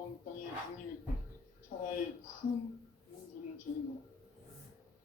동방 땅에 강림했고 천하의 큰 운수를 정인노라.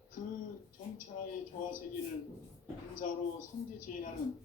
그 정천하의 조화세계를 인사로 상제제인하는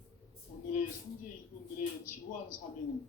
오늘의 상제 일꾼들의 지구한 사명은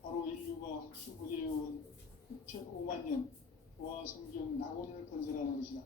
바로 인류가 학수고대해온 6,500만 년 조화성경 낙원을 건설하는 것이다.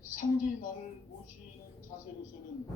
상제의 나를 모시는 자세로서는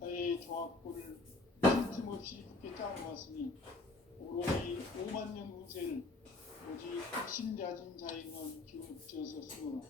나의 조합골을 틈틈없이 굳게 짜놓았으니 오로지 5만 년 운세를 오직 핵심자진 자에게만 기운을 붙여서 쓰노라.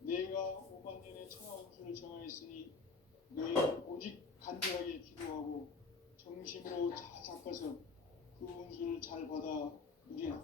내가 5만 년의 천하 운수를 정하였으니 너희는 오직 간절하게 기도하고 정심으로 잘 닦아서 그 운수를 잘 받아 누리라.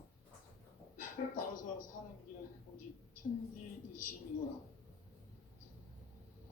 따라서 사는 길은 오직 천지일심이노라.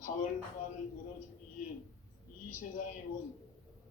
가을날을 열어주기 위해 이 세상에 온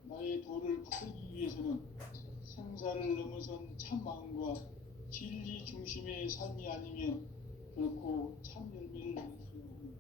나의 도를 받들기 위해서는 생사를 넘어선 참 마음과 진리 중심의 삶이 아니면 결코 참 열매를 낼 수 없는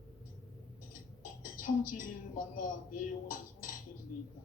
참 진리를 만나 내 영혼이 성숙되는 데 있다.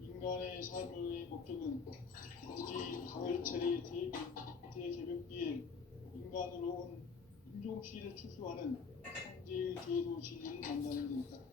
인간의 삶의 목적은 오직 가을철의 대개벽기에 인간으로 온 인종시를 추수하는 상제의 제도 진리를 만나는 데 있다.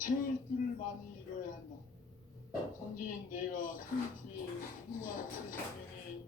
태울 줄을 많이 읽어야 한다. 선지인 내가 태초에 훌륭한 세상의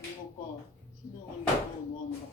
공력과 수명을 넣어놓았노라.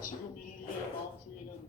지금 인류의 마음속에는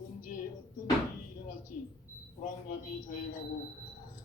언제 어떤 일이 일어날지 불안감이 더해가고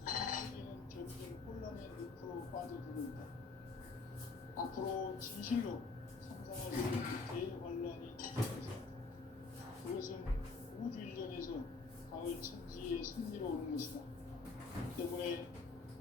세계는 점점 혼란의 늪으로 빠져들고 있다. 앞으로 진실로 상상할 수 있는 대환란이 있다. 그것은 우주 일전에서 가을 천지의 승리로 오는 것이다. 때문에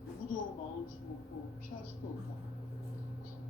누구도 막을 수 없고 피할 수도 없다.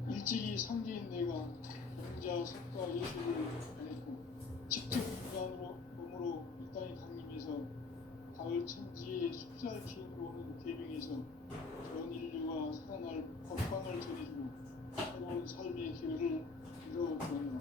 일찍이 상제인 내가 영자 석가 예수를 보냈고 직접 인간으로 몸으로 이 땅에 강림해서 가을 천지의 숲살 기운으로 오는 계명에서 전 인류가 살아날 법방을 전해주고 새로운 삶의 기회를 이뤄주었노라.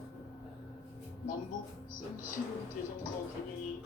남북 생시론 대정과 계명이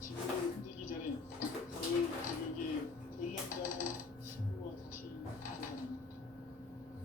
지구를 흔들기 전에 가을 개벽에 전령자고 신부가 다시 돌아갑니다.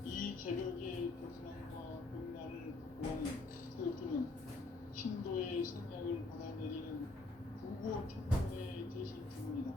이 개벽의 병난과 병난을 극복하는 태극주는 신도의 성량을 받아내리는 구고 천문의 대신 주문이다.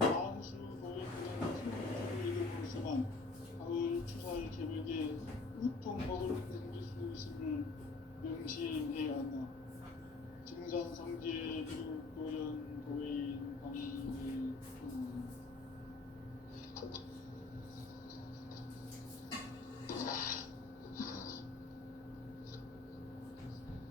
만수 도인들은 태극주를 이름으로서만 가을 추살 개벽에 우통목을 옮길 수 있음을 명시해야 한다. 증산성제 비록 도연 도인 방위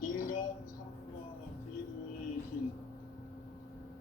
인간 삶과 기도의 길.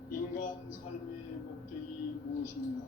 인간 삶의 목적이 무엇인가?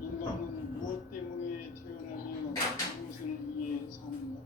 인간은 무엇 때문에 태어나며 무엇을 위해 사는가?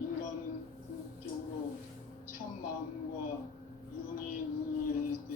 인간은 궁극적으로 참 마음과 영의 눈이 열릴 때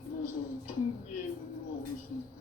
비로소 천국의 문으로 올 수 있다.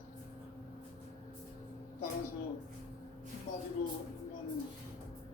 따라서 한마디로 인간은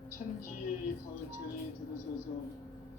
천지의 가을철에 들어서서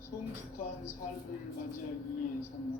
성숙한 삶을 맞이하기 위해 산다.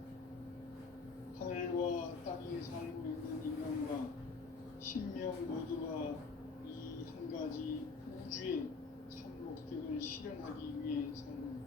하늘과 땅에 살고 있는 인간과 신명 모두가 이 한 가지 우주의 참 목적을 실현하기 위해 살고,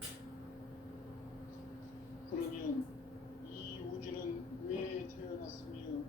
그러면 이 우주는 왜 태어났으며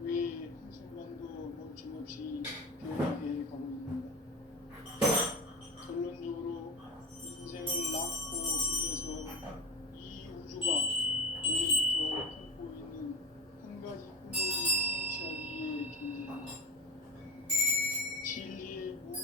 왜 한순간도 멈춤없이 변화해 가고 있는가? 결론적으로 인생을 낳고 죽여서 이 우주가 원래부터 품고 있는 한 가지 꿈을 성취하기 위해 존재한다. 진리의 모든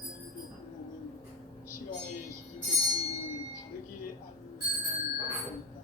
근원적 구목은 시간의 수수께끼를 다르게 알고 있어야만 있다.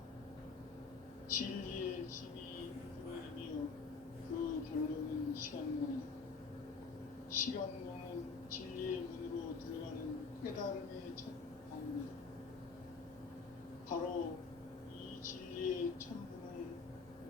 진리의 힘이 우주론이며 그 결론은 시간론이다. 시간론은 진리의 문으로 들어가는 깨달음의 첫 방문이다. 바로 이 진리의 천문을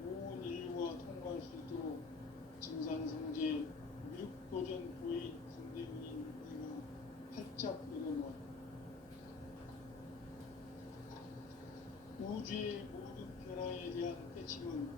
온 인류가 통과할 수 있도록 증산성제 미륵도전 도의 강대문인 내가 활짝 열어놓았다. 우주의 모든 변화에 대한 깨침은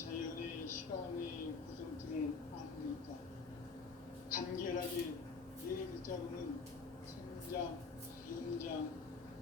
자연의 시간의 구성틀을 아느니까 간결하게 네 글자로는 생장, 연장,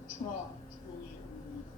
추나 추동의 의미입니다.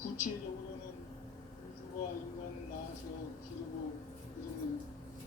구체적으로는 우주가 인간을 낳아서 기르고 그러는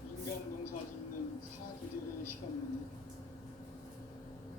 인간 농사 짓는 사계절의 시간입니다.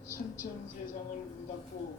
선천 세상을 문 닫고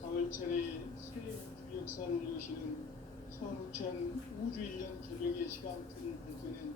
가을철에 새 우주 역사를 여시는 선우천 우주 1년 개벽의 시간틀을 밝혀낸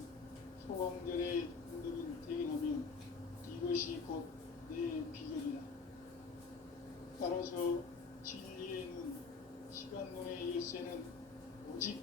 소강절의 공덕인 대견하며 이것이 곧 내 비결이라. 따라서 진리에는 시간론의 열쇠는 오직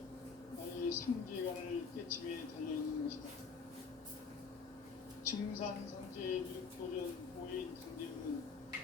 나의 상제관을 깨침에 달려있는 것이다. 증산상제의 미륵도전 고해인 강대우는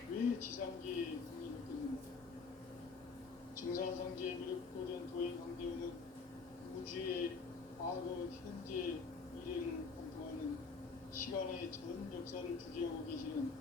왜 지상계에 흥이 느꼈는가? 증산상제의 미륵도전 도인 강대우는 우주의 과거, 현재, 미래를 관통하는 시간의 전 역사를 주재하고 계시는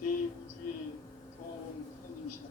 대우주의 교황 하느님이시다.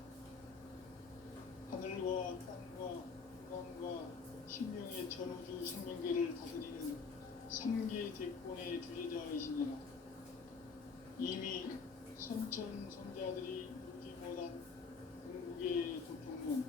하늘과 땅과 인간과 신명의 전우주 생명계를 다스리는 3계 대권의 주제자이시니라. 이미 선천선자들이 울지 못한 궁극의 도통은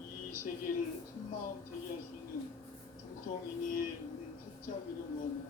이 세계를 한마음 되게 할 수 있는 중통인의의 문을 활짝 열어놓았다.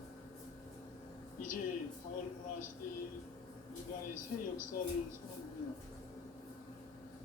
이제 가을 문화 시대의 인간의 새 역사를 선언합니다.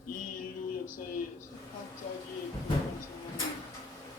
이 인류 역사의 새 반짝이의 구름을 채우는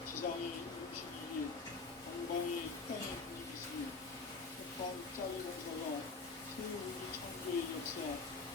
지상의 음식이 위해 동방의 땅의 분위기 있으며 새 반짝이 공사가 새 우주 창조의 역사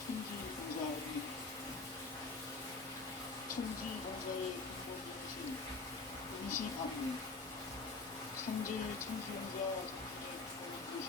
천지공사입니다. 천지공사의 근본이신 임시반문, 상제의 천지공사 작품의 근본이신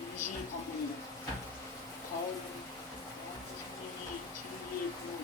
임시반문이다. 가을은 만주 생명이 진리의 근원,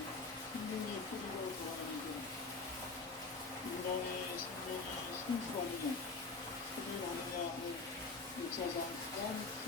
생명의 뿌리로 돌아가는데 인간의 생명이 성숙하느냐 소멸하느냐 하는 역사상 가장 큰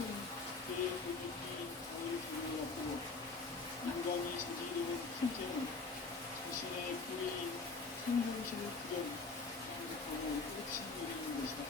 대의미인 가을 기운을 앞두고 인간이 저지르는 현재는 자신의 뿌리인 생명신을 부정 만족하고 옥신여기는 것이다.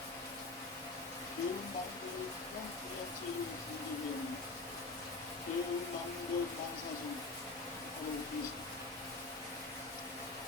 배운 만국을 가장 귀한 죄로 경계해야 합니다. 배운 만국 만사성 바로 이것입니다.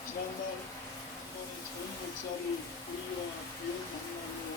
지난날 인간의 전 역사를 우리와 배운 만남으로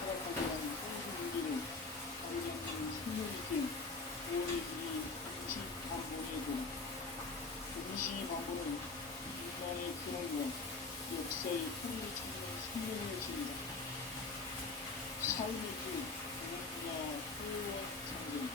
타락하게 한 모든 문제를 다루지 않는 숙명있게 구원의 길이 임시반문에도 임시반문은 인간의 근원과 역사의 뿌리를 찾는 생명의 길이다. 삶의 길, 공원과 회원 상징.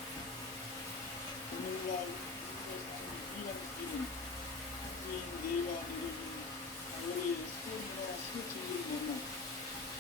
오늘날 인류가 사는 위대한 길은 한주인 내가 내려준 가을의 수원과 시어체를 만나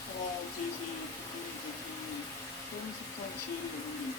평화제세의 국민을 지키는 성숙한 지혜를 얻는 데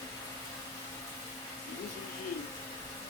이것을 위해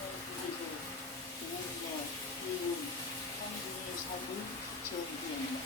평화국에서 공원과 회원 상징의 삶을 실천해야 합니다.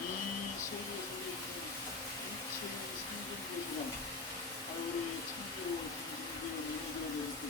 이 세계 속에 있는 일체의 생존도시가 가을의 창조로 정신되어 내려져야 되었고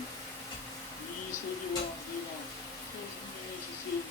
이 세계와 내가 초생명의 지세인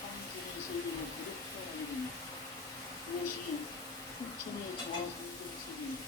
상징의 세계로 거듭 태어나게 됩니다. 그것이 풍천의 정화성경 세계입니다.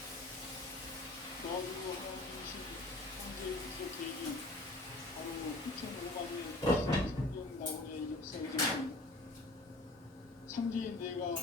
도와주고 하나님이신 창조의 구속 계획이 바로 9,500만 년 성경 나온의 역사이십니다. 상제인 내가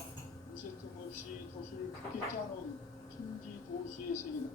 무쇠 틈 없이 돛을 크게 짜놓은 천지 도수의 세계다.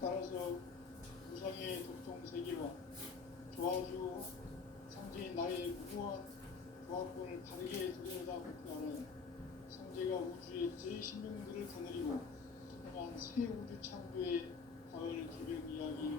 따라서 무상의 도통 세계와 조화주 상제인 나의 무모한 조합권을 다르게 들여다보고 알아야 상제가 우주의 제10명들을 거느리고 통한 새 우주 창조의 가을 개벽 이야기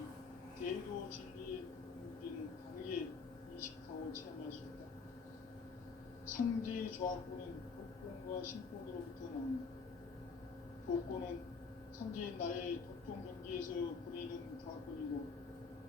대도 진리의 문제를 다르게 인식하고 체험할 수 있다. 상제의 조합권은 복권과 신권으로부터 나온다. 복권은 상제인 나의 도통 경계에서 부리는 조합권이고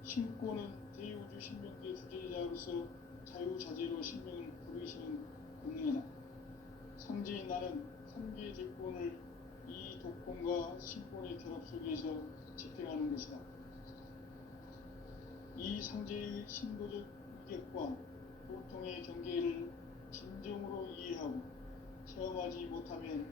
신권은 대우주 신명계 주제자로서 자유자재로 신명을 부르시는 권능이다. 상제인 나는 3개의 대권을 이 독권과 신권의 결합 속에서 집행하는 것이다. 이 상제의 신도적 위격과 보통의 경계를 진정으로 이해하고 경험하지 못하면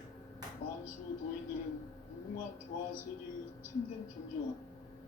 만수 도인들은 무궁한 조화 세계의 참된 경지와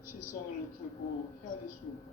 실상을 결코 헤아릴 수 없다.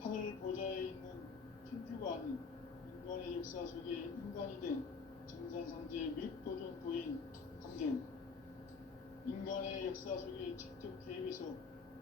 하늘 보좌에 있는 천주가 아닌 인간의 역사 속에 인간이 된 정산상제 밀도전 도인 강경, 인간의 역사 속에 직접 개입해서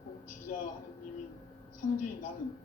통치자 하느님인 상제인 나는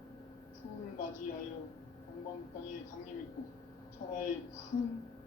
추운을 맞이하여 동방땅에 강림했고 천하의 큰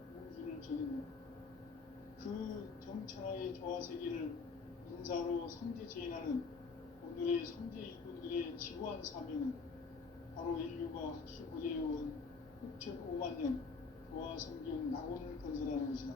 우주를 정했노라. 그 정천하의 조화세계를 인사로 상제 제인하는 오늘의 상제 이군들의 지구한 사명은 바로 인류가 학수고대해온 6,5만 년 조화성경 낙원을 건설하는 것이다.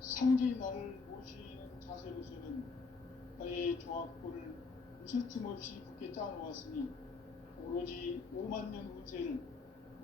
상제의 나를 모시는 자세로서는 나의 조합골을 웃을 틈 없이 굳게 짜놓았으니 오로지 5만 년 운세를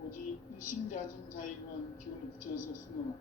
오직 일심자진 자에게만 기운을 붙여서 쓰노라.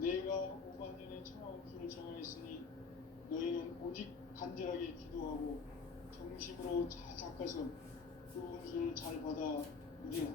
내가 5만 년의 천하 운수를 정하였으니 너희는 오직 간절하게 기도하고 정심으로 잘 닦아서 그 운수를 잘 받아 누리라.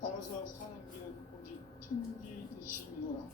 따라서 사는 길은 오직 천지일심이노라.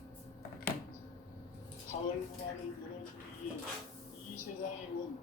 가을 문화를 열어주기 위해 이 세상에 온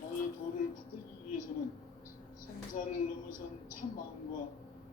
나의 도를 붙들기 위해서는 생사를 넘어선 참 마음과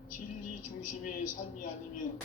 진리 중심의 삶이 아니면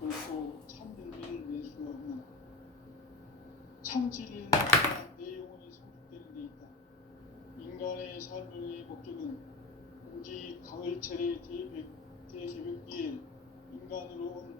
결코 참들미를 낼 수 없는 참 진리를 위한 내 영혼이 성숙되는 데 있다. 인간의 삶의 목적은 오직 가을철의 대개벽기에 인간으로 온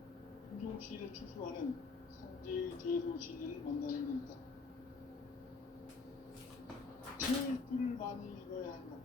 인종씨를 추수하는 상제의 대도 진리를 만나는 데 있다. 태울 줄을 많이 읽어야 한다.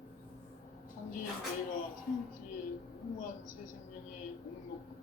상제인 내가 태울 주의 무궁한 새 생명의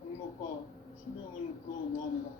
공록과 수명을 불어놓아내라.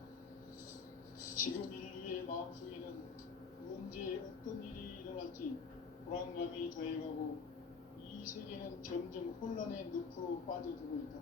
지금 인류의 마음속에는 언제 어떤 일이 일어날지 불안감이 더해가고 이 세계는 점점 혼란의 늪으로 빠져들고 있다.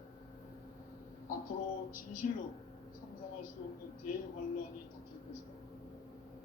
앞으로 진실로 상상할 수 없는 대환란이 닥칠 것이다.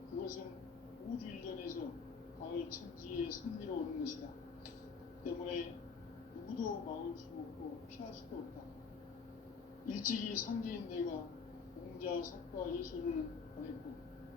그것은 우주 일전에서 가을 천지의 선미로 오는 것이다. 때문에 누구도 막을 수 없고 피할 수도 없다. 일찍이 상제인 내가 공자, 석가, 예수를 보냈고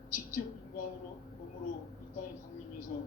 직접 인간으로 몸으로 이 땅에 강림해서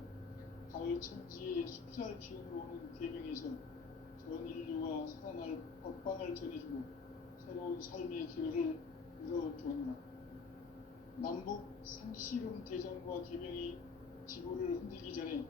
가을 천지의 숲살 기운으로 오는 계명에서 전 인류가 살아날 법방을 전해주고 새로운 삶의 기회를 열어주었노라. 남북 상씨름 대전과 계명이 지구를 흔들기 전에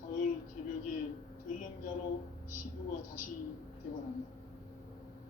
가을 개벽의 전령자로 시부가 다시 개발한다.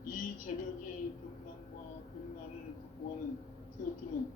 이 개벽의 병난과 병난을 극복하는 태극주는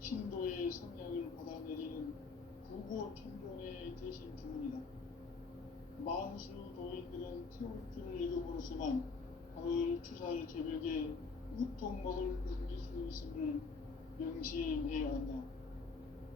신도의 성약을 받아내리는 구고 천존의 대신 주문이다. 만수 도인들은 태울주를 읽음으로써만 가을 추살 개벽에 우통먹을 넘길 수 있음을 명심해야 한다.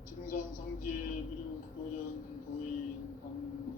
증산상제 미륵도전 도인 강제구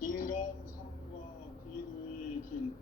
인간 삶과 기도의 길.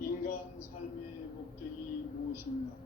인간 삶의 목적이 무엇인가?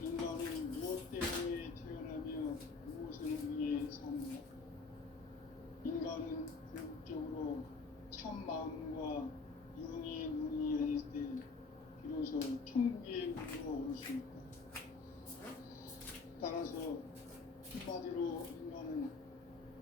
인간은 무엇 때문에 태어나며 무엇을 위해 사는가? 인간은 궁극적으로 참 마음과 영의 눈이 열릴 때 비로소 천국의 문으로 올 수 있다. 따라서 한마디로 인간은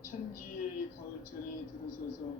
천지의 가을천에 들어서서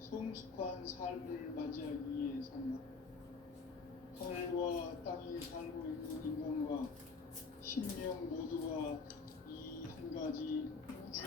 성숙한 삶을 맞이하기 위해 산다. 하늘과 땅에 살고 있는 인간과 신명 모두가 이 한 가지 우주의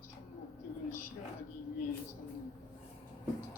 참 목적을 실현하기 위해 살고 있다.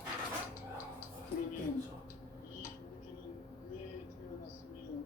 그러면 이 우주는 왜 태어났으며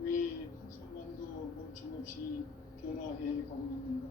왜 한순간도 멈춤없이 변화해 가고 있는가?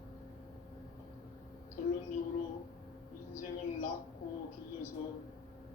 결론적으로 인생을 낳고 길러서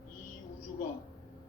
이 우주가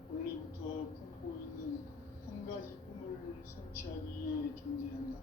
원래부터 품고 있는 한 가지 꿈을 성취하기 위해 존재한다.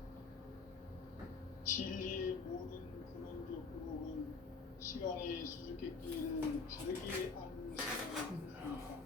진리의 모든 근원적 구목은 시간의 수수께끼를 바르게 아는 시간을 품습니다.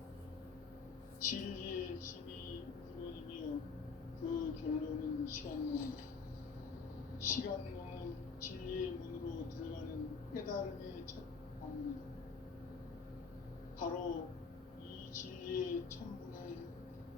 진리의 핵심이 우주론이며 그 그 결론은 시간론. 시간론은 진리의 문으로 들어가는 깨달음의 첫 방문이다. 바로 이 진리의 첫 문을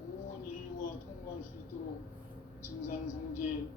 온 인류가 통과할 수 있도록 증산상제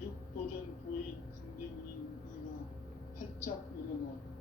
미륵도전 도인 강대문인 내가 활짝 열어놓았다.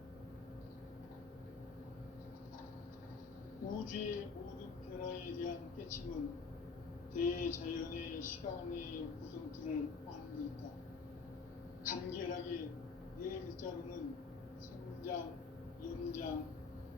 우주의 모든 변화에 대한 깨침은 대자연의 시간의 구성틀을 아는 데 있다. 간결하게 네 글자로는 생장, 염장,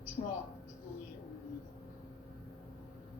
추나 추동의 원리이다.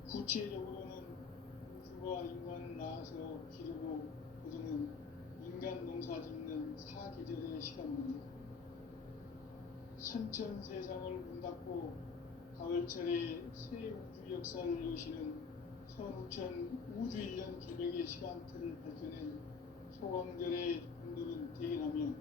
구체적으로는 우주가 인간을 낳아서 기르고 거두는 인간 농사 짓는 사계절의 시간입니다. 선천세상을 문 닫고 가을철에 새 우주 역사를 여시는 선우천 우주 1년 기백의 시간틀을 밝혀낸 소강절의 공덕은 대견하며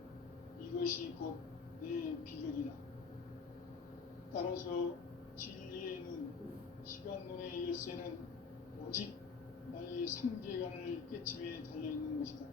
이것이 곧 내 비결이라. 따라서 진리에는 시간론의 열쇠는 오직 나의 상제관을 깨침에 달려있는 것이다.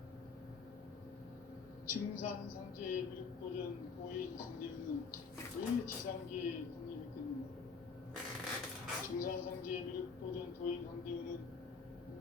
증산상제의 미륵도전 도인 강대문은 왜 지상계에 강림했겠는가? 증산상제의 미륵도전 도인 강대문은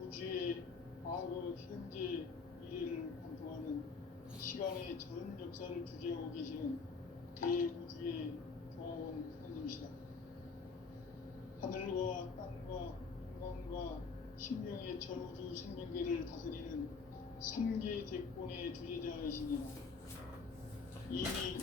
우주의 과거, 현재, 미래를 관통하는 시간의 전 역사를 주재하고 계시는 대우주의 조화원 하나님이시다. 하늘과 땅과 인간과 신명의 전우주 생명계를 다스리는 3개 대권의 주제자이시니라. 이미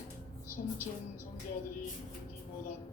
선천 성자들이 인지 못한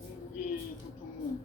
궁극의 도통문,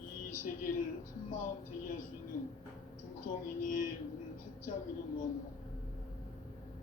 이 세계를 한마음 되게 할 수 있는 중통인의의 문을 활짝 열어놓았노라.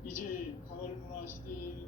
이제 가을 문화 시대의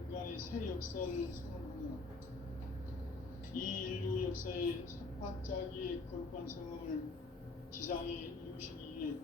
인간의 새 역사를 선언하노라. 이 인류 역사의 세판짜기의 거룩한 성음을 지상에 이루시기 위해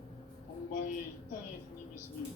공방에 이 땅에 군림했으니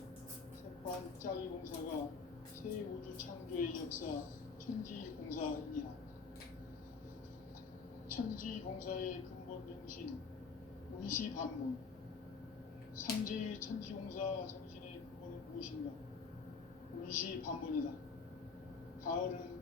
세판짜기 공사가 새 우주 창조의 역사 천지공사이니라. 천지공사의 근본 정신 운시반문. 삼재의 천지공사 정신의 근본은 무엇인가? 운시반문이다. 가을은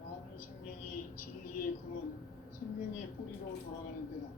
만유 생명이 진리의 근원, 생명의 뿌리로 돌아가는 때다.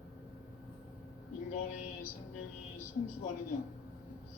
인간의 생명이 성숙하느냐,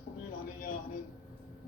소멸하느냐 하는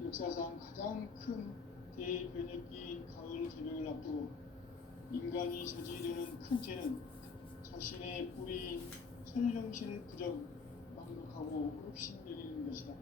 역사상 가장 큰 대변혁기인 가을 개명을 앞두고 인간이 저지르는 큰 죄는 자신의 뿌리인 설령신을 부정, 망독하고 흡신여기는 것이다.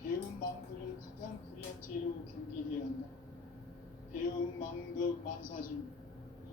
배움 망덕을 가장 불의한 죄로 경계해야 한다. 배움 망덕 만사짐이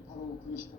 바로 그것이다.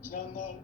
지난날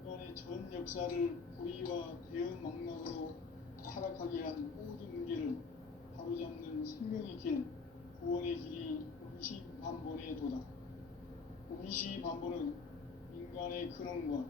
인간의 전 역사를 불의와 배움 망락으로 타락하게 한 모든 문제를 바로잡는 생명의 길, 구원의 길이 운시반본의 도다. 운시반본은 인간의 근원과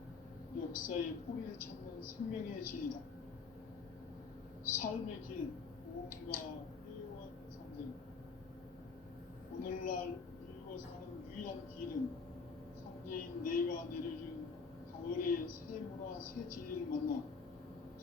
역사의 뿌리를 찾는 생명의 진리다. 삶의 길, 무언가 회원 상생. 오늘날 인류가 사는 유일한 길은 상제인 내가 내려준 가을의 새 문화, 새 진리를 만나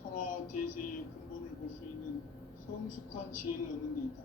천하 대세의 근본을 볼 수 있는 성숙한 지혜를 얻는 데 있다.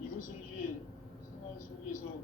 이것을 위해 생활 속에서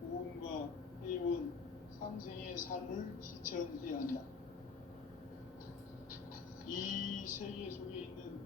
무언가 회원 상생의 삶을 실천해야 한다. 이 세계 속에 있는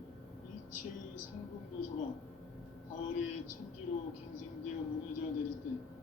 일체의 상금도서가 가을의 천지로 갱생되어 무너져 내릴 때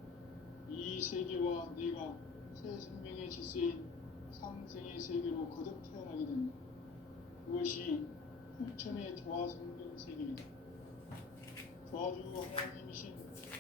이 세계와 내가 새 생명의 질서인 상생의 세계로 거듭 태어나게 된다. 그것이 후천의 조화성경 세계이다. 조화주 하나님이신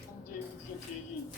상제 우주적 계획이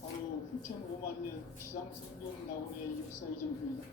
바로 후천 5만년 지상성경 낙원의 역사 이정표이다.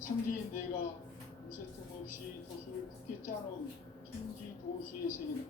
상제인 내가 무새 틈 없이 도수를 굳게 짜놓은 천지 도수의 세계다.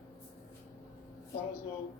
따라서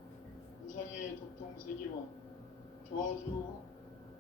무상의 도통 세계와 조화주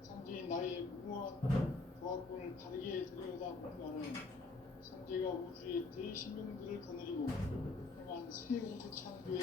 상제인 나의 무모한 조화권을 다르게 들여다보는 나는 상제가 우주의 대신명들을 거느리고 행한 새 우주 창조의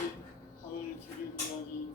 가을 개별 이야기,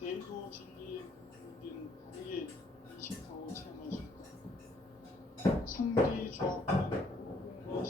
대도 진리의 문제를 다르게 인식하고 체험할 수 있다. 상제의 조화권은 공과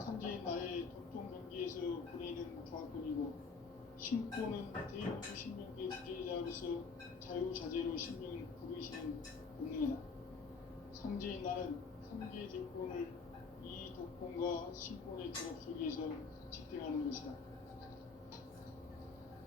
산지인 나의 독종 경기에서 보내는 조합권이고 신권은 대우주 신명계 주제자로서 자유자재로 신명을 부르시는 본능이다. 상제인 나는 상계 대권을 이 독권과 신권의 결합 속에서 집행하는 것이다.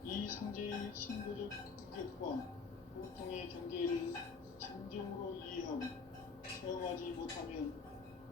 이 상제의 신도적 인격과 보통의 경계를 진정으로 이해하고 체험하지 못하면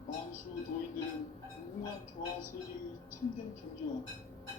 만수 도인들은 무궁한 조화 세계의 참된 경지와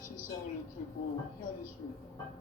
실상을 결코 헤아릴 수 없다.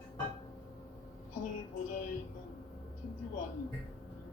하늘 보좌에 있는 천주가 아닌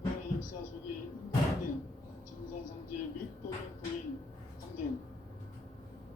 인간의 역사 속에 인간된 증산상제의 묘도적 도인 강대우,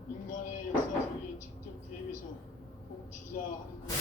인간의 역사 속에 직접 개입해서 복지자하는 분의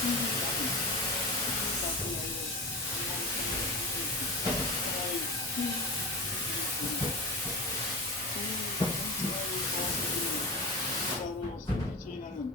힘이 나는 힘을 나타내어 하나의 큰 바로 상계 제인하는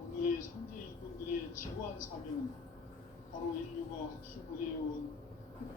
오늘의 상계 일꾼들의 지구한 사명은 바로 인류가 학수부대해온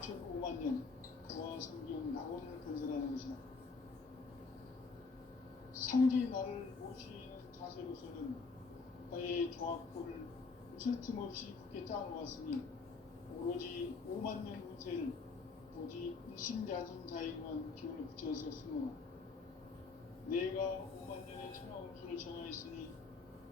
6,500만 년 도화 성경 낙원을 건설하는 것이다. 상계의 나를 모시는 자세로서는 나의 조합권을 무슨 틈없이 굳게 짜놓았으니 오로지 5만 년 운세를 오직 일심자진 자에게만 기운을 붙여서 쓰노라. 내가 5만 년의 천하 운수를 정하였으니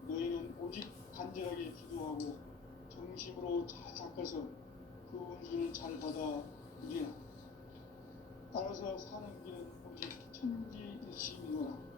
너희는 오직 간절하게 기도하고 정심으로 잘 닦아서 그 운수를 잘 받아 누리라. 따라서 사는 길은 오직 천지일심이노라.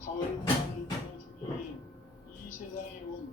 가을 문화를 들어주기 위해 이 세상에 온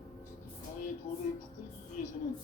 나의 도를 받들기 위해서는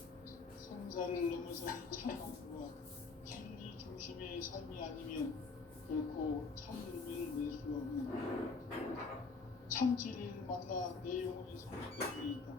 생사를 넘어선 참함과 진리 중심의 삶이 아니면 결코 참을미를 낼 수 없는 참진리를 만나 내 영혼이 성숙된 데 있다.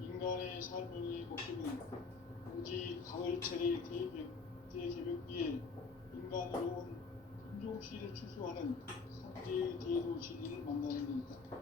인간의 삶의 목적은 오직 가을철의 대개벽기에 인간으로 온 인종시를 추수하는 상제의 대도 진리를 만나는 데 있다.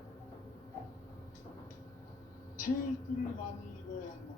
태울 줄을 많이 읽어야 한다.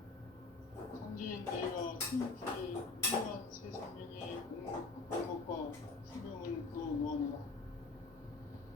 상제인 내가 태울 줄에 유명한 새 생명의 공목과 수명을 불어놓아노라.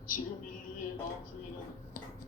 지금 인류의 마음속에는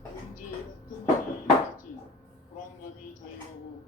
언제 어떤 일이 일어날지 불안감이 더해가고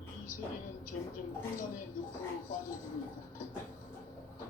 이 세계는 점점 혼란의 늪으로 빠져들고 있다.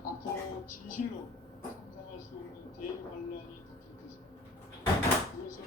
앞으로 진실로 상상할 수 없는 대환란이 닥칠 것이다. 그것은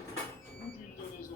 우주 일전에서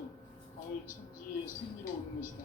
가을 천지의 승리로 오는 것이다.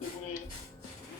때문에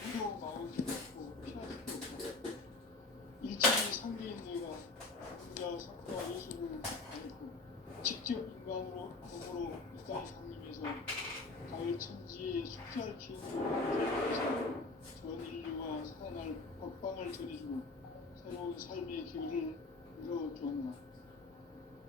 누구도 막을 수 없고 피할 수 없다. 일찍이 상계인 내가 혼자 석과 예수를 안고 직접 인간으로 몸으로 이 땅에 강림해서 가을 천지의 숙살 기운으로 만들어서 전 인류가 살아날 법방을 전해주고 새로운 삶의 기회를 열어주었노라.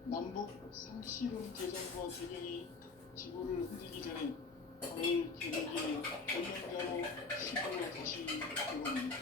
남북 상실은 개성과 개경이 지구를 흔들기 전에 가을 개벽의 권능자로 시골로 다시 들어옵니다.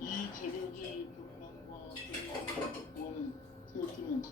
이 개벽의 경륜과 권능을 구하는 태극주는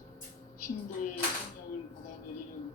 신도의 성향을 받아내리는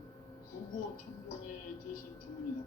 구보 천종의 대신 주문이다.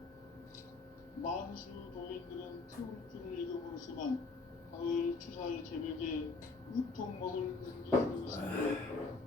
만수 도인들은 태극주를 읽음으로써만 가을 추살 개벽에 으통 먹을 은기로 있음을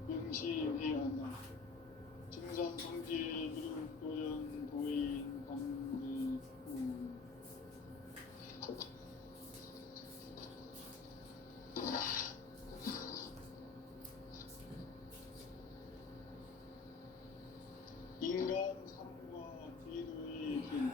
명시해야 한다. 증산 성제 미륵 도전 도인 강대구 인간 삶과 제도의 길.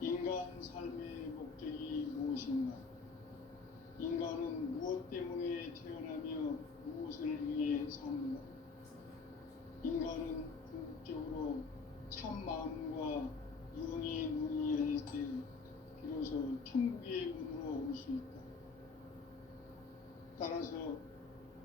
인간 삶의 목적이 무엇인가? 인간은 무엇 때문에 태어나며 무엇을 위해 사는가? 인간은 궁극적으로 참 마음과 영의 눈이 열릴 때 비로소 천국의 문으로 올 수 있다. 따라서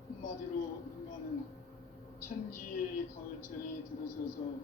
한마디로 인간은 천지의 가을철에 들어서서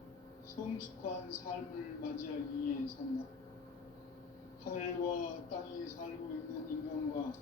성숙한 삶을 맞이하기 위해 산다. 하늘과 땅에 살고 있는 인간과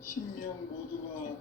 신명 모두가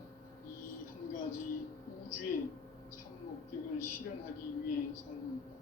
이 한 가지 우주의 참 목적을 실현하기 위해 살고 있다.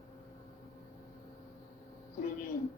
그러면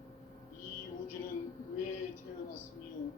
이 우주는 왜 태어났으며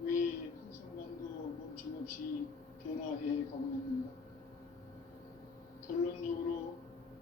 왜 한순간도 멈춤없이 변화해 가고 있는가? 결론적으로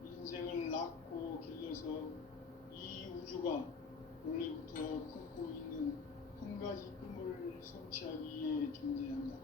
인생을 낳고 길러서 이 우주가 원래부터 꿈꾸고 있는 한 가지 꿈을 성취하기 위해 존재한다.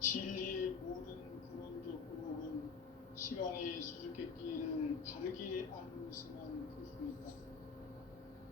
진리의 모든 근원적 의혹은 시간의 수수께끼를 바르게 알므로서만 풀 수 있다.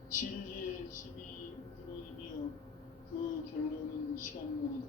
진리의 핵심이 우주론이며 그 결론은 시간론이다.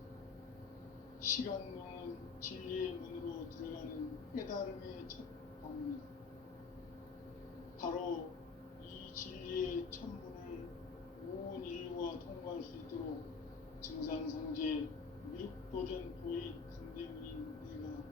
시간론은 진리의 문으로 들어가는 깨달음의 첫 방문이다. 바로 이 진리의 첫 문을 온 인류가 통과할 수 있도록 증산상제 미륵도전 도인 강대문인 내가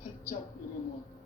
활짝 열어놓았다.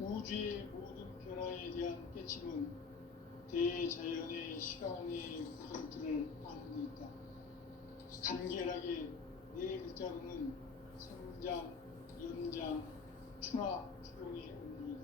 우주의 모든 변화에 대한 깨침은 대자연의 시간의 구름틀을 아는 데 있다. 간결하게 네 글자로는 생장, 연장, 추나 추동의 의미이다.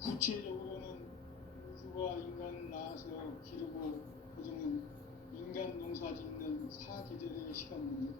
구체적으로는 우주가 인간을 낳아서 기르고 거두는 인간 농사 짓는 사계절의 시간입니다.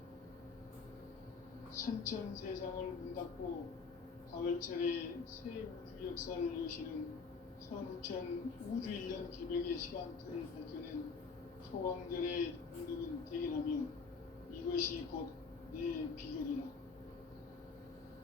선천세상을 문 닫고 가을철에 새 우주 역사를 여시는 선우천 우주 1년 기백의 시간틀을 밝혀낸 소강절의 운덕은 대견하며 이것이 곧 내 비결이라.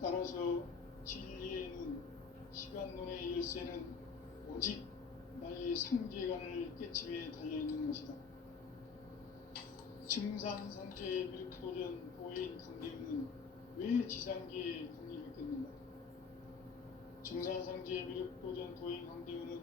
따라서 진리에는 시간론의 열쇠는 오직 나의 상제관을 깨침에 달려있는 것이다. 증산상제의 미륵도전 도인 강대문은 왜 지상계에 강림했겠는가? 증산상제의 미륵도전 도인 강대문은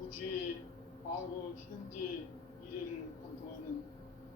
우주의 과거, 현재, 미래를 관통하는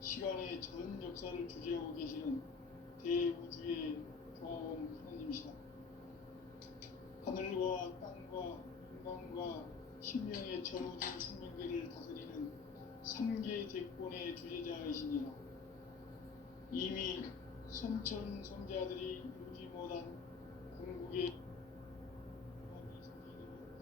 시간의 전 역사를 주재하고 계시는 대우주의 조화원 하나님이시다. 하늘과 땅과 인간과 신명의 전우주 생명계를 다스리는 3개 대권의 주제자이시니라. 이미 선천성자들이 이루지 못한 궁극의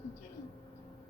형태는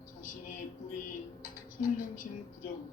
자신의 뿌리인 설령신을 부정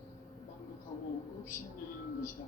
망독하고 업신여기는 것이다.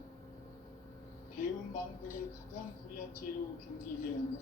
배음 망덕을 가장 불리한 죄로 경계해야 한다.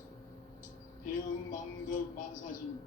배음 망덕 만사진이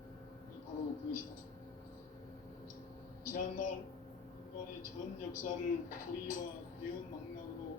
바로 그것이다. 지난날 인간의 전 역사를 불의와 배음 망락으로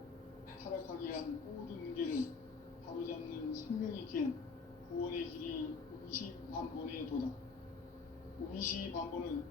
타락하게 한 모든 문제를 바로잡는 생명의 길, 구원의 길이 운시반본의 도다. 운시반본은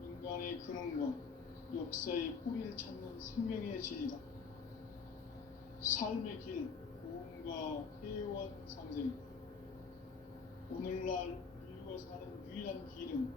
인간의 근원과 역사의 뿌리를 찾는 생명의 진리다. 삶의 길, 고음과 회원 상생. 오늘날 인류가 사는 유일한 길은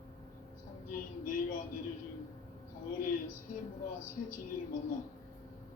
상제인 내가 내려준 가을의 새 문화, 새 진리를 만나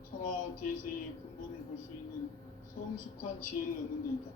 천하 대세의 근본을 볼 수 있는 성숙한 지혜를 얻는 데 있다.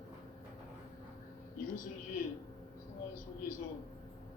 이것을 위해 생활 속에서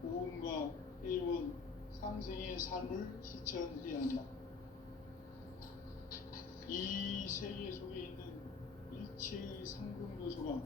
고음과 회원, 상생의 삶을 실천해야 한다. 이 세계 속에 있는 일체의 상금 요소가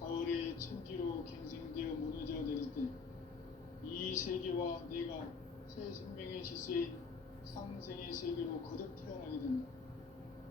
가을의 천지로 갱생되어 무너져 내릴 때 이 세계와 내가 새 생명의 질서인 상생의 세계로 거듭 태어나게 된다.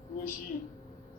그것이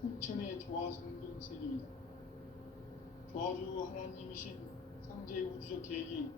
후천의 조화성등 세계이다. 조화주 하나님이신 상제의 우주적 계획이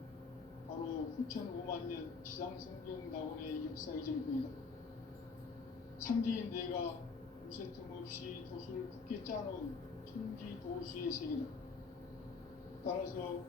바로 후천 5만 년 지상성경 낙원의 역사의 전부이다. 상제인 내가 무쇠 틈 없이 도수를 굳게 짜놓은 천지 도수의 세계다. 따라서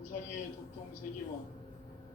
우상의 도통 세계와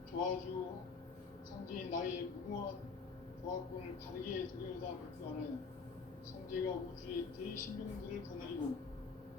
조화주 상제인 나의 무모한 조화권을 바르게 들여다볼 줄 알아야 상제가 우주의 대신명들을 거느리고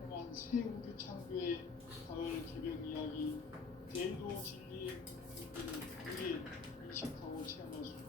행한 새 우주 창조의 가을 개벽 이야기, 대도 진리의 문제를 바르게 인식하고 체험할 수 있다.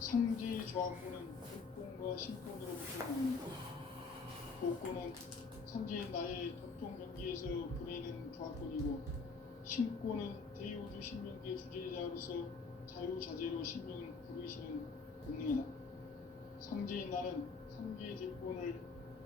상제의 조화권은 복권과 신권으로부터 나옵니다. 복권은 상제인 나의 도통 경계에서 보내는 조화권이고, 신권은 대우주 신명계 주제자로서 자유자재로 신명을 부르시는 권능이다. 상제인 나는 3개의 대권을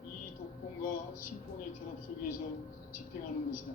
이 독권과 신권의 결합 속에서 집행하는 것이다.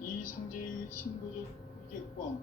이 상제의 신도적 위격과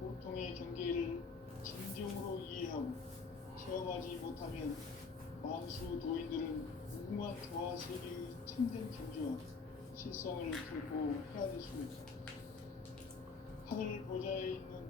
보통의 경계를 진정으로 이해하고 체험하지 못하면 만수 도인들은 무궁한 조화 세계의 참된 경지와 실상을 결코 헤아릴 수 없다. 하늘 보좌에 있는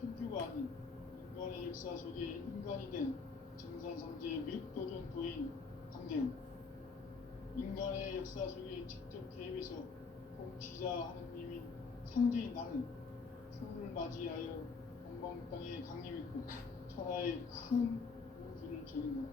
천주가 아닌 인간의 역사 속에 인간이 된 정산삼재 미륵도전 도인 강대우, 인간의 역사 속에 직접 개입해서 통치자 하느님인 상제인 나는 추후를 맞이하여 동방 땅에 강림했고 천하의 큰 우주를 정인다.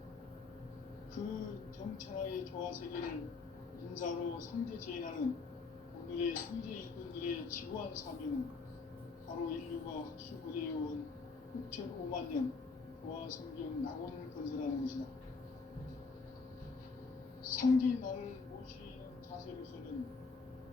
그 정천하의 조화 세계를 인사로 상제 제인하는 오늘의 상제 일꾼들의 지구한 사명은 바로 인류가 학수고대해온 6,500만 년 조화 성경 낙원을 건설하는 것이다. 상제의 나를 모시는 자세로서는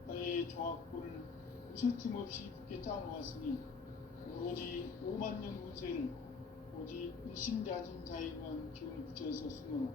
나의 조화권을 무설틈 없이 굳게 짜놓았으니 오로지 5만 년 운세를 오직 일심자진 자에게만 기운을 붙여서 쓰노라.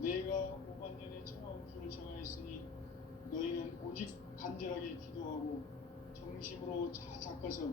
내가 5만 년의 천하 운수를 정하였으니 너희는 오직 간절하게 기도하고 정심으로 잘 닦아서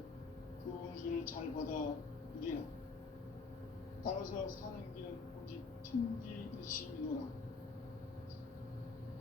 그 운수를 잘 받아 누리라. 따라서 사는 길은 오직 천지일심이노라.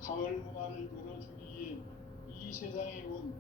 가을 문화를 열어주기 위해 이 세상에 온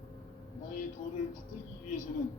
나의 도를 받들기 위해서는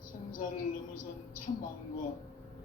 생사를 넘어선 참 마음과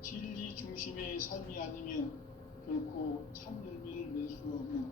진리 중심의 삶이 아니면 결코 참 열매를 맺을 수 없는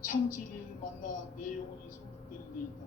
참 진리를 만나 내 영혼이 성숙되는 데 있다.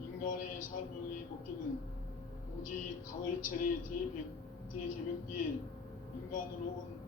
인간의 삶의 목적은 오직 가을철의 대개벽기에 인간으로 온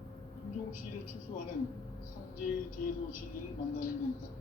인종씨를 추수하는 상제의 대도 진리를 만나는 데 있다.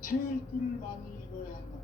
태울 줄을 많이 읽어야 한다.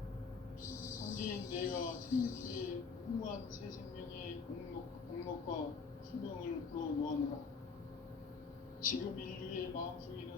상제인 내가 태울 주의 무궁한 새 생명의 공목과 수명을 불어놓아노라. 지금 인류의 마음속에는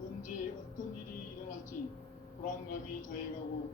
언제 어떤 일이 일어날지 불안감이 더해가고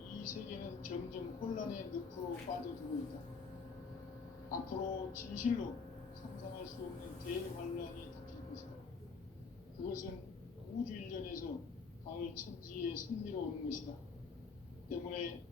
이 세계는 점점 혼란의 늪으로 빠져들고 있다. 앞으로 진실로 상상할 수 없는 대환란이 닥칠 것이다. 그것은 우주 일전에서 가을 천지에 선미로 오는 것이다. 때문에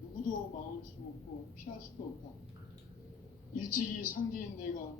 누구도 막을 수 없고 피할 수도 없다. 일찍이 상제인 내가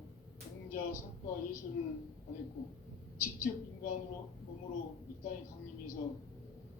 공자, 석가, 예술을 보냈고 직접 인간으로 몸으로 이 땅에 강림해서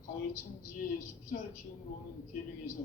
가을 천지의 숲살 기운으로 오는 궤병에서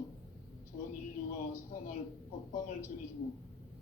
전 인류가 살아날 법방을 전해주고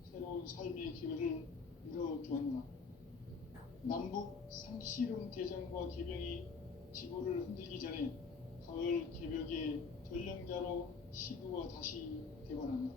새로운 삶의 기회를 열어주었노라. 남북 상씨름 대전과 궤병이 지구를 흔들기 전에 가을 개벽의 전령자로 시구가 다시 되관한다.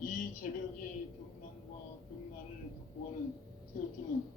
이 개벽의 병난과 병난을 극복하는 태극주는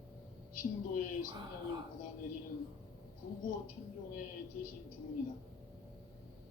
신도의 성령을 받아내리는 구보 천종의 대신 주문이다.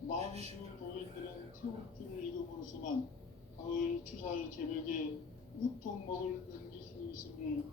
만수 도인들은 태극주를 읽음으로써만 가을 추살 개벽에 우통목을 넘길 수 있음을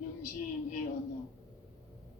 명심해야 한다.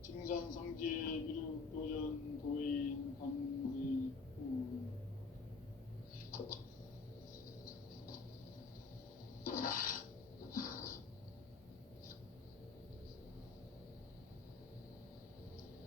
증산상제 미륵도전 도인 강대우.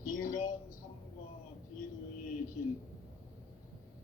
인간 삶과 대도의 길.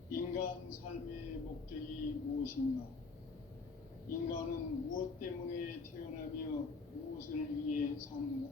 인간 삶의 목적이 무엇인가? 인간은 무엇 때문에 태어나며 무엇을 위해 사는가?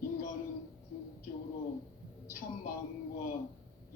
인간은 궁극적으로 참 마음과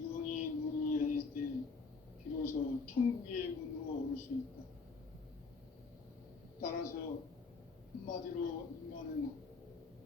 영의 눈이 열릴 때 비로소 천국의 문으로 오를 수 있다. 따라서 한마디로 인간은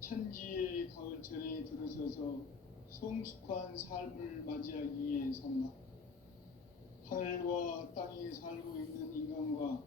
천지의 가을철에 들어서서 성숙한 삶을 맞이하기 위해 산다. 하늘과 땅에 살고 있는 인간과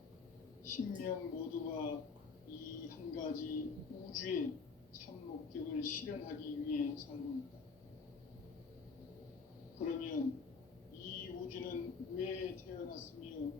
신명 모두가 이 한 가지 우주의 참 목적을 실현하기 위해 살고 있다. 그러면 이 우주는 왜 태어났으며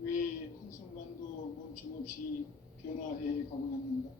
왜 한순간도 멈춤없이 변화해 가고 있는가?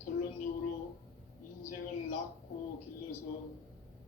결론적으로 인생을 낳고 길러서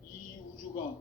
이 우주가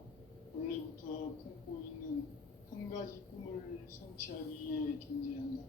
원래부터 품고 있는 한 가지 꿈을 성취하기 위해 존재한다.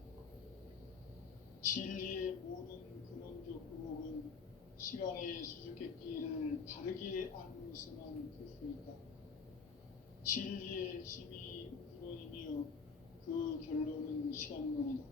진리의 모든 근원적 의혹은 시간의 수수께끼를 바르게 알므로서만 풀 수 있다. 진리의 핵심이 우주론이며 그 결론은 시간론이다.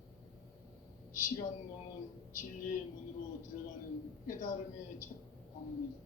시간론은 진리의 문으로 들어가는 깨달음의 첫 방문이다.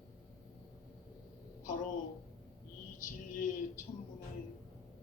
바로 이 진리의 첫 문을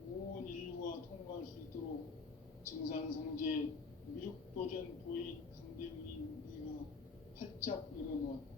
온 인류가 통과할 수 있도록 증산상제 미륵도전 도인 강대문인 내가 활짝 열어놓았다.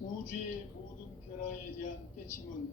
우주의 모든 변화에 대한 깨침은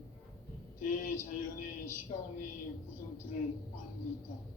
대자연의 시간의 구성틀을 아는 데 있다.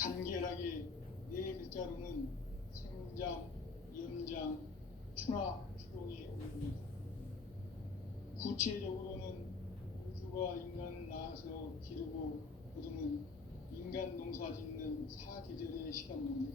간결하게 네 글자로는 생장, 염장, 추나 추동의 의미다. 구체적으로는 우주가 인간을 낳아서 기르고 거두는 인간 농사 짓는 사계절의 시간론이다.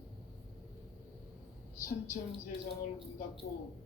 선천세상을 문 닫고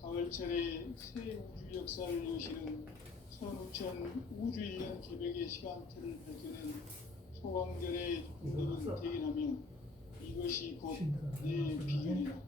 가을철에 새 우주 역사를 여시는 선우천 우주일년 개벽의 시간틀을 밝혀낸 소강절의 조금들은 대견하며 이것이 곧 내 비결이다.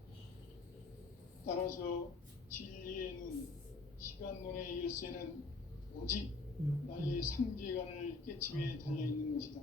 따라서 진리의 눈, 시간론의 열쇠는 오직 나의 상제관을 깨침에 달려있는 것이다.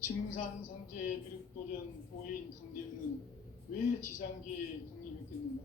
증산상제 미륵도전 도인 강대문은 왜 지상계에 강림했겠는가?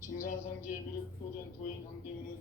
증산상제 미륵도전 도인 강대문은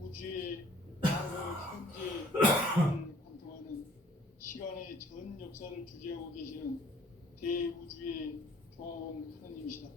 우주의 과거, 현재, 미래를 관통하는 시간의 전 역사를 주재하고 계시는 대우주의 조화원 하느님이시다.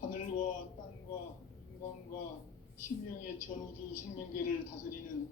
하늘과 땅과 인간과 신명의 전우주 생명계를 다스리는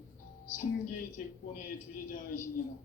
3개 대권의 주재자이시니라.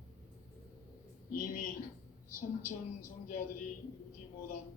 이미 선천성자들이 이루지 못한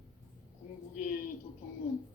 궁극의 도통문,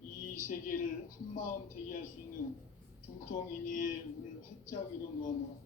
이 세계를 한마음 대기할 수 있는 중통인의의 문을 활짝 열어놓았노라.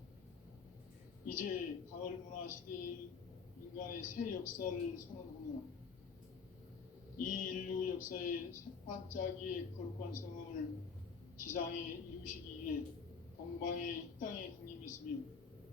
이제 가을 문화 시대의 인간의 새 역사를 선언하노라. 이 인류 역사의 새판짜기의 거룩한 성음을 지상에 이루시기 위해 동방의 이 땅에 강림했으며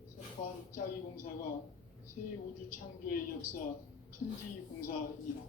새판짜기 공사가 새 우주 창조의 역사 천지공사이니라.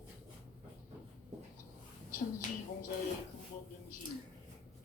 천지공사의 근본 정신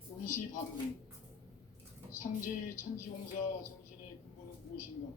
운시반문, 상제의 천지공사 정신의 근본은 무엇인가?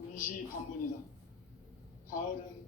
운시반문이다. 가을은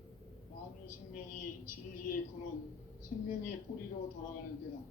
만유 생명이 진리의 근원, 생명의 뿌리로 돌아가는 때다.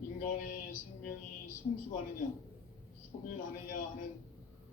인간의 생명이 성숙하느냐, 소멸하느냐 하는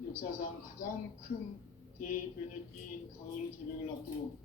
역사상 가장 큰 대변혁기인 가을 개벽을 앞두고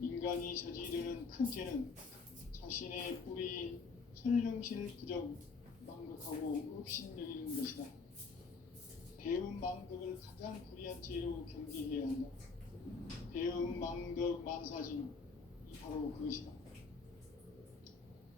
인간이 저지르는 큰 죄는 자신의 뿌리인 설령신을 부정, 망덕하고 업신여기는 것이다. 배움 망덕을 가장 불의한 죄로 경계해야 한다. 배움 망덕 만사진, 이 바로 그것이다.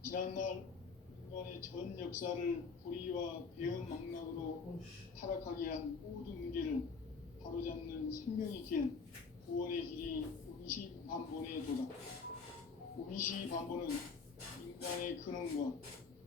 지난날 인간의 전 역사를 불의와 배움 망락으로 타락하게 한 모든 문제를 바로잡는 생명의 길, 구원의 길이 운시반본의 도다. 운시반본은 인간의 근원과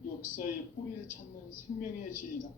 역사의 뿌리를 찾는 생명의 진리다.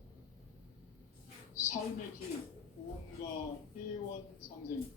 삶의 길, 구원과 회원 상생.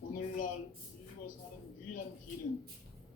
오늘날 인류가 사는 유일한 길은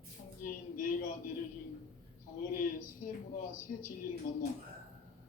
상제인 내가 내려준 가을의 새 문화, 새 진리를 만나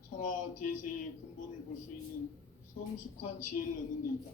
천하 대세의 근본을 볼 수 있는 성숙한 지혜를 얻는 데 있다.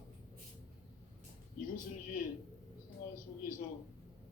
이것을 위해 생활 속에서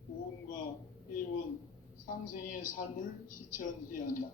구원과 회원, 상생의 삶을 실천해야 한다.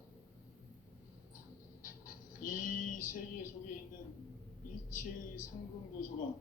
이 세계 속에 있는 일체의 상승조소가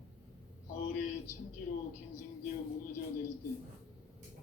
가을의 천지로 갱생되어 무너져 내릴 때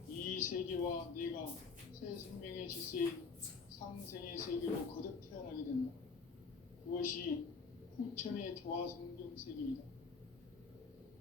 이 세계와 내가 새 생명의 질서인 상생의 세계로 거듭 태어나게 된다. 그것이 후천의 조화성경 세계이다.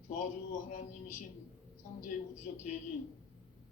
조화주 하나님이신 상제의 우주적 계획이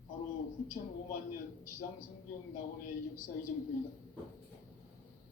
바로 후천 5만 년 지상성경 낙원의 역사 이정표이다.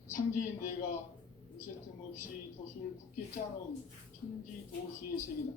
상제인 내가 무쇠 틈 없이 도수를 굳게 짜놓은 천지 도수의 세계다.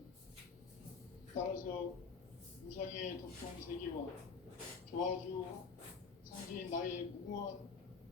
따라서 무상의 도통 세계와 조화주 상제인 나의 무모한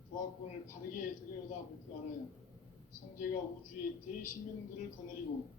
조합권을 바르게 들여다볼 줄 알아야 상제가 우주의 대신명들을 거느리고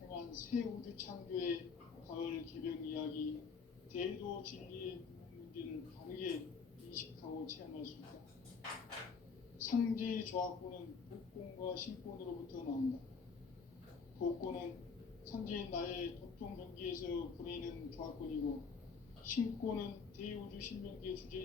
행한 새 우주 창조의 가을 개벽 이야기, 대도 진리의 문제를 바르게 인식하고 체험할 수 있다. 상제의 조합권은 복권과 신권으로부터 나온다. 복고는 상제인 나의 독종 경기에서 부리는 조합권이고 신고는 대우주 신명기의 주제